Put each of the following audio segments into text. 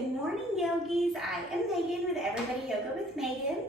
Good morning, yogis. I am Megan with Everybody Yoga with Megan.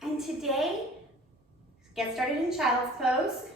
And today, get started in child's pose.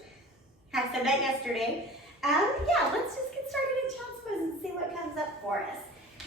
I said that yesterday. Let's just get started in child's pose and see what comes up for us.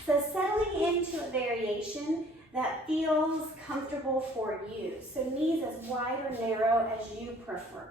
So settling into a variation that feels comfortable for you. So knees as wide or narrow as you prefer.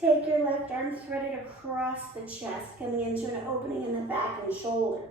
Take your left arm threaded across the chest, coming into an opening in the back and shoulder.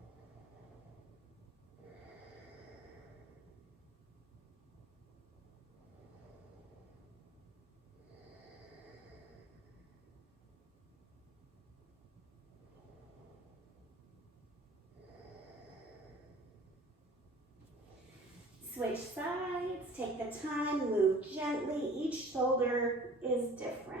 Switch sides, take the time, move gently. Each shoulder is different.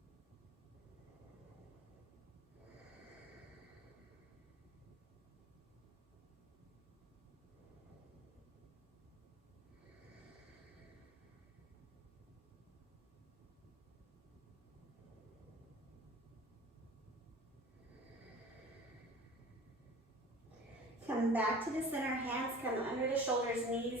Come back to the center, hands come under the shoulders, knees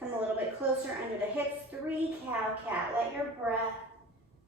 come a little bit closer under the hips. 3 cow-cat. Let your breath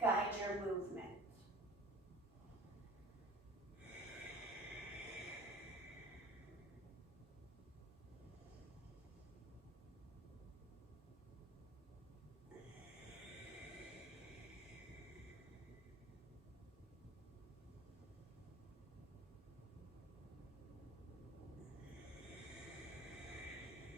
guide your movement.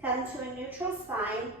Come to a neutral spine,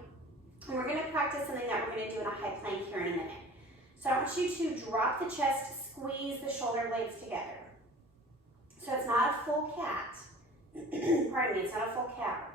and we're going to practice something that we're going to do in a high plank here in a minute. So I want you to drop the chest, squeeze the shoulder blades together. So it's not a full cat. Pardon me, it's not a full cow.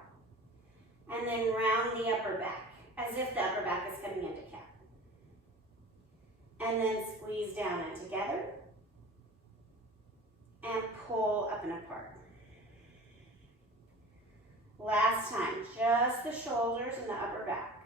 And then round the upper back, as if the upper back is coming into cat. And then squeeze down and together. And pull up and apart. Last time, just the shoulders and the upper back.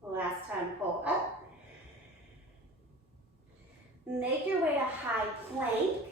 Last time, pull up. Make your way to high plank.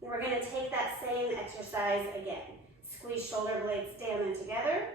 We're going to take that same exercise again. Squeeze shoulder blades down and together.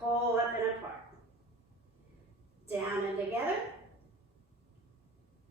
Pull up and apart. Down and together.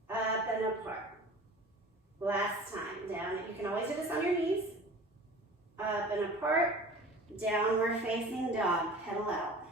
Up and apart. Last time, down. You can always do this on your knees. Up and apart, downward facing dog, pedal out.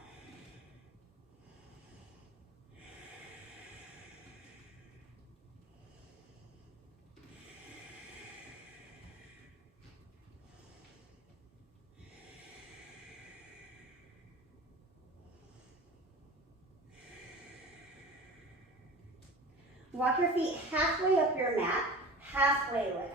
Walk your feet halfway up your mat, halfway lift.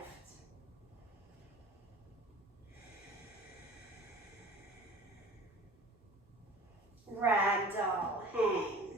Ragdoll, hang.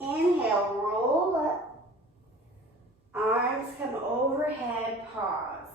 Inhale, roll up. Arms come overhead, pause.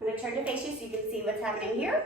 I'm going to turn to face you so you can see what's happening here.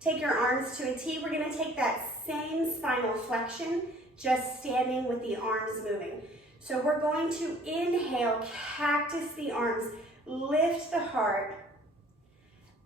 Take your arms to a T. We're going to take that same spinal flexion, just standing with the arms moving. So we're going to inhale, cactus the arms, lift the heart.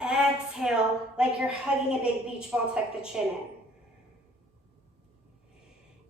Exhale, like you're hugging a big beach ball, tuck the chin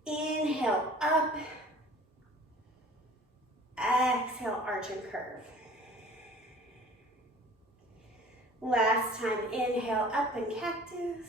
in. Inhale, up. Exhale, arch and curve. Last time, inhale, up and cactus.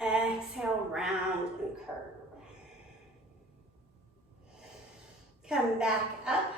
Exhale, round and curve. Come back up.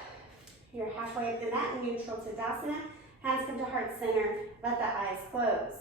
You're halfway up the mat in neutral Tadasana. Hands come to heart center. Let the eyes close.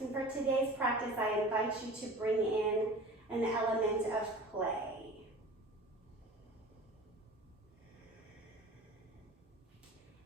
And for today's practice, I invite you to bring in an element of play.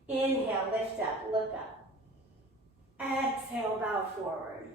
Inhale, lift up, look up. Exhale, bow forward.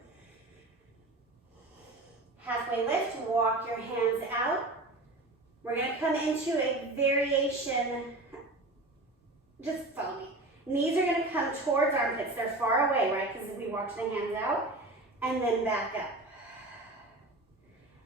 Halfway lift, walk your hands out. We're going to come into a variation, just follow me. Knees are going to come towards armpits. They're far away, right? Because we walked the hands out. And then back up.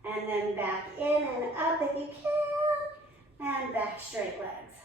And then back in and up if you can. And back straight legs.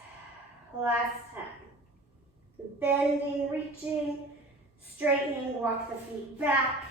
Last time. Bending, reaching, straightening, walk the feet back.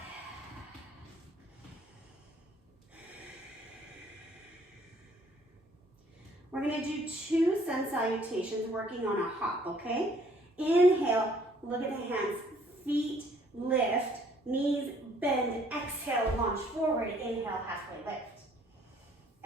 We're going to do 2 sun salutations working on a hop, okay? Inhale, look at the hands, feet lift, knees bend, exhale, launch forward, inhale, halfway lift.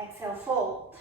Exhale, fold.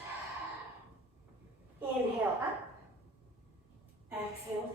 Inhale, up. Exhale, down.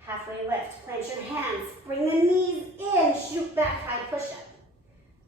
Halfway lift, plant your hands, bring the knees in, shoot back, high push-up.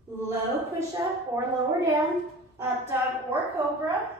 Low push-up or lower down, up dog or cobra.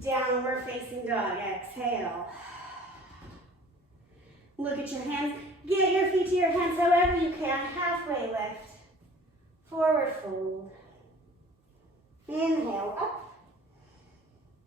Downward facing dog, exhale. Look at your hands, get your feet to your hands however you can, halfway lift. Forward fold. Inhale, up.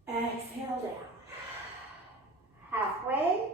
Exhale, down. Halfway.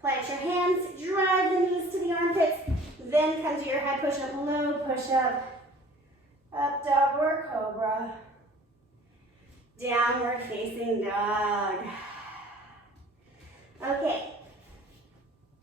Plant your hands, drive the knees to the armpits, then come to your high push-up, low push-up, up dog or cobra, downward facing dog. Okay,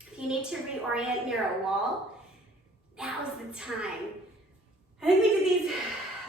if you need to reorient near a wall, now's the time. I think we did these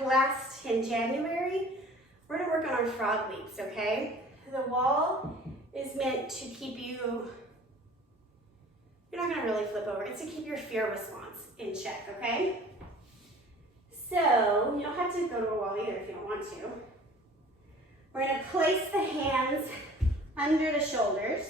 last in January. We're gonna work on our frog leaps, okay? The wall is meant to keep you, you're not gonna really flip over. It's to keep your fear response in check, okay? So, you don't have to go to a wall either if you don't want to. We're gonna place the hands under the shoulders.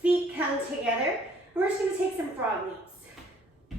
Feet come together. And we're just gonna take some frog leaps.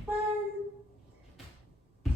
1,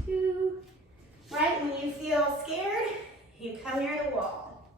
2, right? When you feel scared, you come near the wall.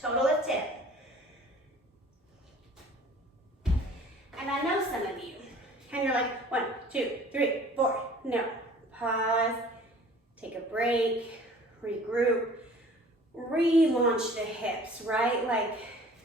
Total of 10. And I know some of you, and you're like, 1, 2, 3, 4. No. Pause, take a break, regroup, relaunch the hips, right? Like,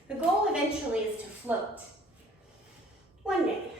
the goal eventually is to float. One day.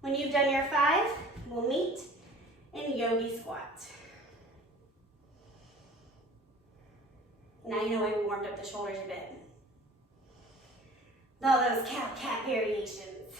When you've done your 5, we'll meet in yogi squat. Now you know why we warmed up the shoulders a bit. All those cow-cat variations.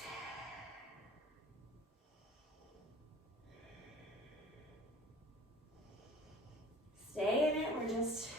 Stay in it, we're just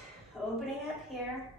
opening up here.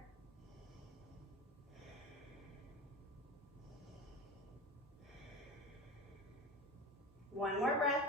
One more breath.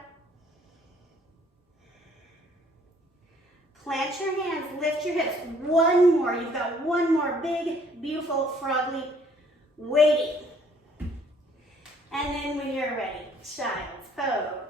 Plant your hands, lift your hips. One more, you've got one more big, beautiful frog leap waiting. And then when you're ready, child's pose.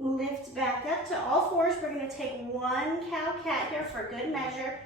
Lift back up to all fours. We're going to take one cow-cat here for good measure.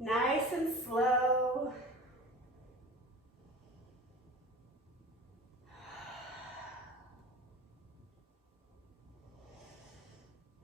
Nice and slow.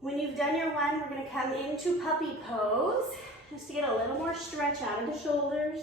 When you've done your one, we're going to come into puppy pose, just to get a little more stretch out of the shoulders.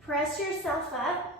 Press yourself up.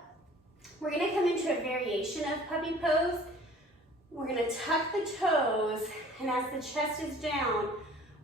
We're gonna come into a variation of puppy pose. We're gonna tuck the toes, and as the chest is down,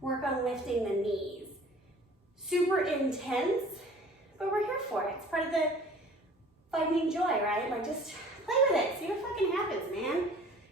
work on lifting the knees. Super intense, but we're here for it. It's part of the finding joy, right? Like, just play with it, see what fucking happens, man.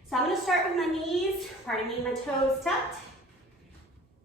So I'm gonna start with my knees, pardon me, my toes tucked.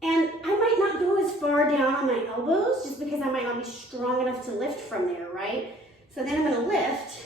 And I might not go as far down on my elbows just because I might not be strong enough to lift from there, right? So then I'm gonna lift.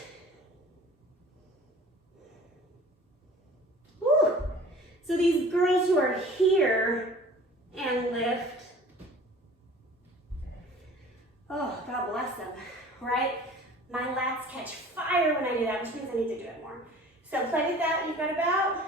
Woo. So these girls who are here and lift, oh, God bless them, right? My lats catch fire when I do that, which means I need to do it more. So play with that. You've got about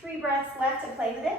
3 breaths left to play with it.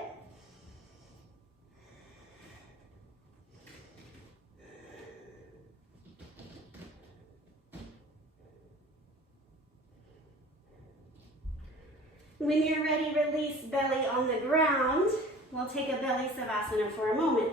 When you're ready, release belly on the ground. We'll take a belly savasana for a moment.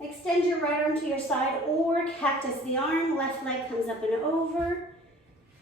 Extend your right arm to your side or cactus the arm. Left leg comes up and over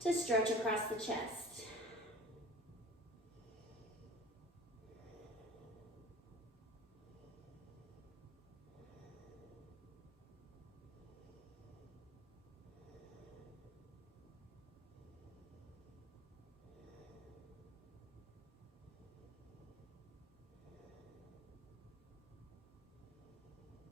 to stretch across the chest.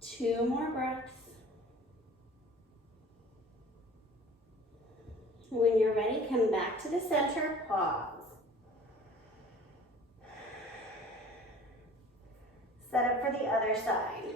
Two more breaths. When you're ready, come back to the center, pause. Set up for the other side.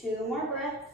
Two more breaths.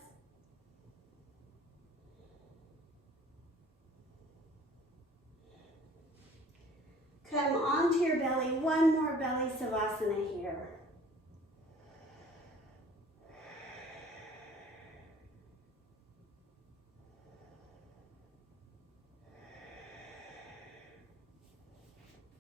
Come onto your belly. One more belly savasana here.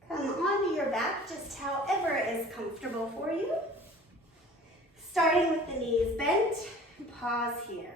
Come onto your back, just however is comfortable for you. Starting with the knees bent, pause here.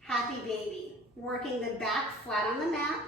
Happy baby. Working the back flat on the mat.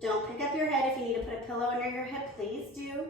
Don't pick up your head. If you need to put a pillow under your head, please do.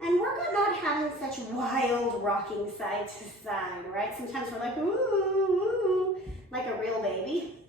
And work on not having such wild rocking side to side, right? Sometimes we're like, ooh, ooh, like a real baby.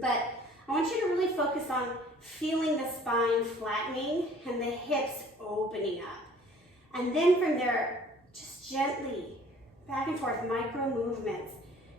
But I want you to really focus on feeling the spine flattening and the hips opening up. And then from there, just gently, back and forth, micro movements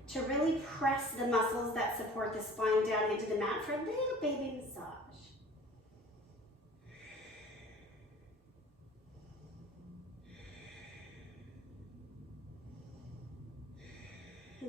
to really press the muscles that support the spine down into the mat for a little baby massage.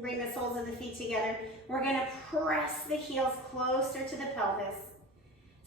Bring the soles of the feet together. We're gonna press the heels closer to the pelvis.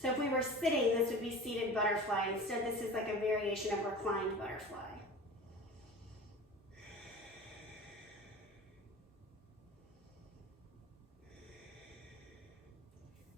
So if we were sitting, this would be seated butterfly. Instead, this is like a variation of reclined butterfly.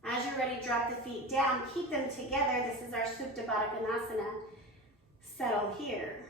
As you're ready, drop the feet down. Keep them together. This is our Supta Baddha Konasana. Settle here.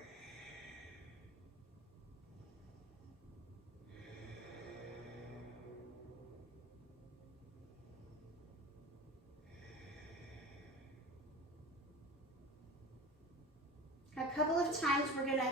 A couple of times we're going to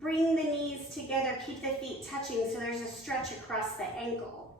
bring the knees together, keep the feet touching so there's a stretch across the ankle.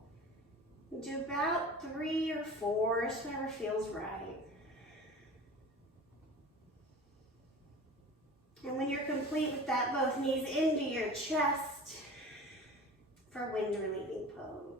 Do about 3 or 4, whatever feels right. And when you're complete with that, both knees into your chest for wind relieving pose.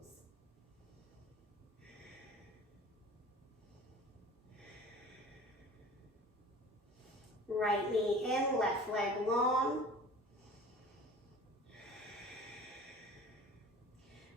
Right knee in, left leg long.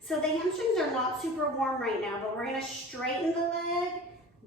So the hamstrings are not super warm right now, but we're gonna straighten the leg,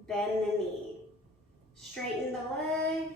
bend the knee. Straighten the leg,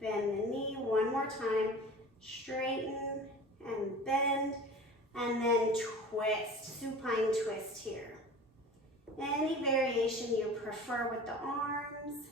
bend the knee. One more time. Straighten and bend, and then twist, supine twist here. Any variation you prefer with the arms.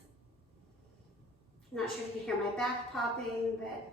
Not sure if you hear my back popping, but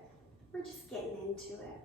we're just getting into it.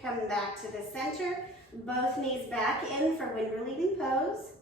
Come back to the center, both knees back in for wind relieving pose.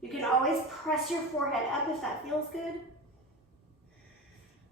You can always press your forehead up if that feels good.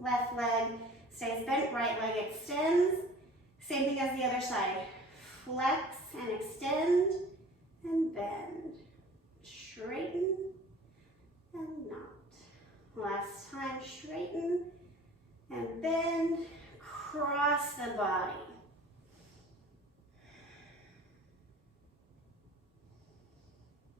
Left leg stays bent, right leg extends. Same thing as the other side. Flex and extend and bend. Straighten and knot. Last time, straighten and bend. Cross the body.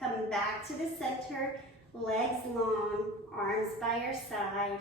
Come back to the center, legs long, arms by your side.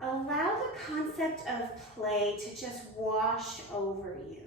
Allow the concept of play to just wash over you.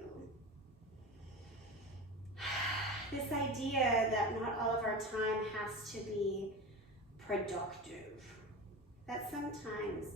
This idea that not all of our time has to be productive. That sometimes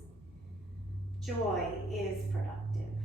joy is productive.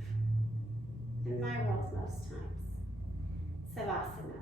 In my world most times. Savasana.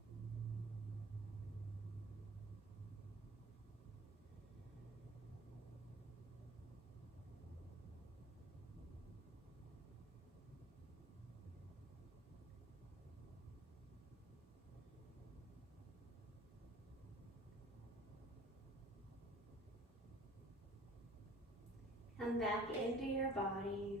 Come back into your body.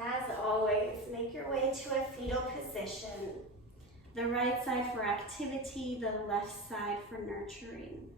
As always, make your way to a fetal position. The right side for activity, the left side for nurturing.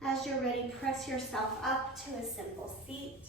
As you're ready, press yourself up to a simple seat.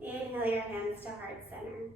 Inhale your hands to heart center.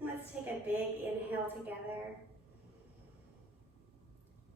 Let's take a big inhale together.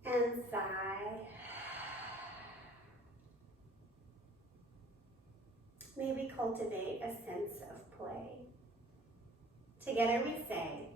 And sigh. May we cultivate a sense of play. Together we say,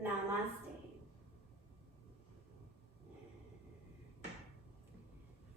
Namaste.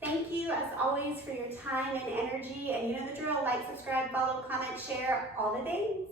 Thank you, as always, for your time and energy. And you know the drill, like, subscribe, follow, comment, share, all the things.